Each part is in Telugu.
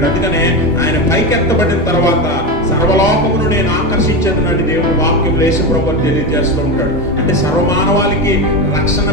అందుకనే ఆయన పైకెత్తబడిన తర్వాత సర్వలోకమును నేను ఆకర్షించేదనని దేవుని వాక్యం యేసు ప్రభువు తెలియజేస్తూ ఉంటాడు. అంటే సర్వమానవాళికి రక్షణ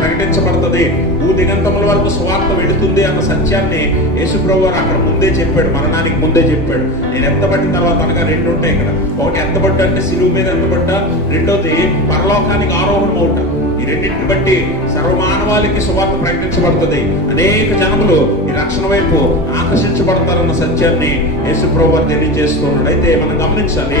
ప్రకటించబడుతుంది, భూదిగంతముల వరకు సువార్త వెళుతుంది అన్న సత్యాన్ని యేసు ప్రభువు అక్కడ ముందే చెప్పాడు, మరణానికి ముందే చెప్పాడు. నేను ఎత్తబడిన తర్వాత అనగా రెండు ఉంటాయి ఇక్కడ. ఒకటి ఎత్తబడ్డ అంటే సిలువ మీద ఎత్తబడ్డ, రెండోది పరలోకానికి ఆరోహణం అవుట. ఈ రెండింటిని బట్టి సర్వమానవాళికి సువార్త ప్రకటించబడుతుంది. అనేక జనములు ఈ రక్షణ వైపు ఆకర్షించబడతారన్న సత్యాన్ని యేసు ప్రభువు తెలియజేస్తున్నాడు. అయితే మనం గమనించాలి,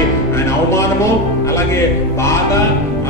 ఆయన అవమానము, అలాగే బాధ,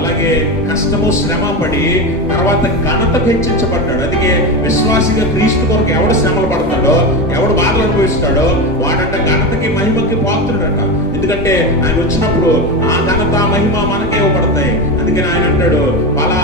అలాగే కష్టము, శ్రమ పడి తర్వాత ఘనత హెచ్చించబడ్డాడు. అందుకే విశ్వాసిగా క్రీస్తు కొరకు ఎవడు శ్రమలు పడతాడో, ఎవడు బాధలు అనుభవిస్తాడో వాడంట ఘనతకి మహిమకి పాత్రుడంట. ఎందుకంటే ఆయన వచ్చినప్పుడు ఆ ఘనత మహిమ మనకే ఇవ్వబడతాయి. అందుకని ఆయన అంటాడు, బలా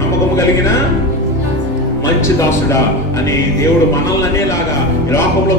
నమ్మకము కలిగిన మంచి దాసుడా అని దేవుడు మనల్ని అనేలాగా ఈ లోకంలో